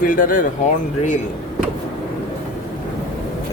ফিল্টারের horn reel,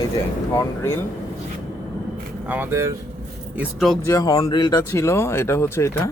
এই যে horn reel, আমাদের স্টক যে হর্ন রিলটা ছিল এটা হচ্ছে এটা।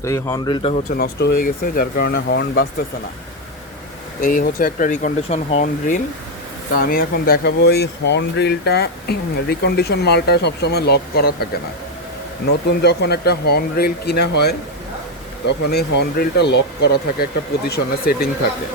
তো এই হর্ন রিলটা হচ্ছে নষ্ট হয়ে গেছে, যার কারণে হর্ন বাজতেছে না। এই হচ্ছে একটা রিকন্ডিশন হর্ন রিল। তা আমি এখন দেখাবো এই হর্ন রিলটা। রিকন্ডিশন মালটা সবসময় লক করা থাকে না। নতুন যখন একটা হর্ন রিল কিনা হয় তখন এই হর্ন রিলটা লক করা থাকে, একটা পজিশনে সেটিং থাকে।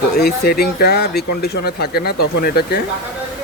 তো এই সেটিংটা রিকন্ডিশনে থাকে না, তখন এটাকে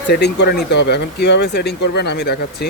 সেটিং করে নিতে হবে। এখন কিভাবে সেটিং করবেন আমি দেখাচ্ছি।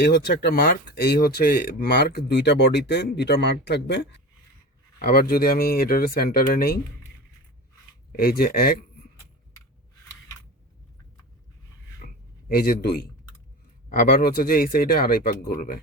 এই হচ্ছে একটা মার্ক, এই হচ্ছে মার্ক, দুইটা বডিতে দুইটা মার্ক থাকবে। আবার যদি আমি এটার সেন্টারে নেই, এই যে এক, এই যে দুই। আবার হচ্ছে যে এই সাইডে আড়াই পাক ঘুরবে,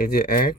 এই যে এক,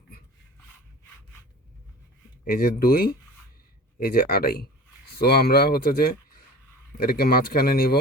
এই যে দুই, এই যে আড়াই। সো আমরা হচ্ছে যে এটাকে মাঝখানে নিব,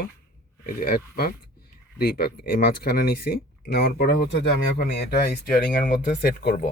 এই যে এক পাক দুই পাক, এই মাঝখানে নিছি। নেওয়ার পরে হচ্ছে যে আমি এখন এটা স্টিয়ারিং এর মধ্যে সেট করব।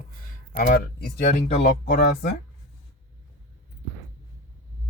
আমার স্টিয়ারিংটা লক করা আছে,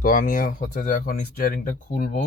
তো আমি হচ্ছে যে এখন স্টিয়ারিংটা খুলবো।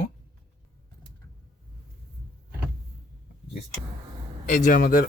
এই যে আমাদের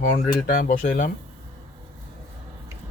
হর্ন রিলটা বসাইলাম,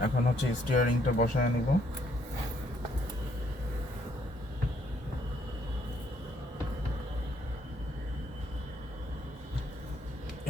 এখন হচ্ছে স্টিয়ারিংটা বসায় নিব।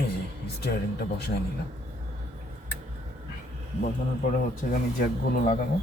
এই যে স্টিয়ারিংটা বসায় নিলাম। বসানোর পরে হচ্ছে যে আমি জ্যাকগুলো লাগাবো।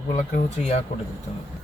ওগুলাকে হচ্ছে ইয়া করে দিতে হবে।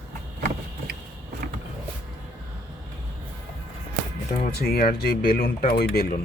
এটা হচ্ছে ইয়ার যে বেলুনটা, ওই বেলুন,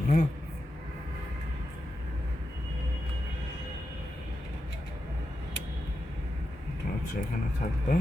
এটা হচ্ছে এখানে থাকবে।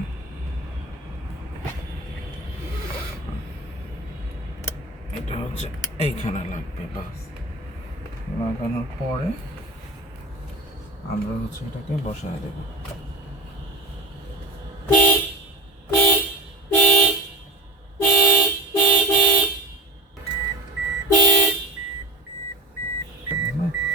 এটা হচ্ছে এইখানে লাগবে, বাস। লাগানোর পরে আমরা হচ্ছে এটাকে বসায় দেবো।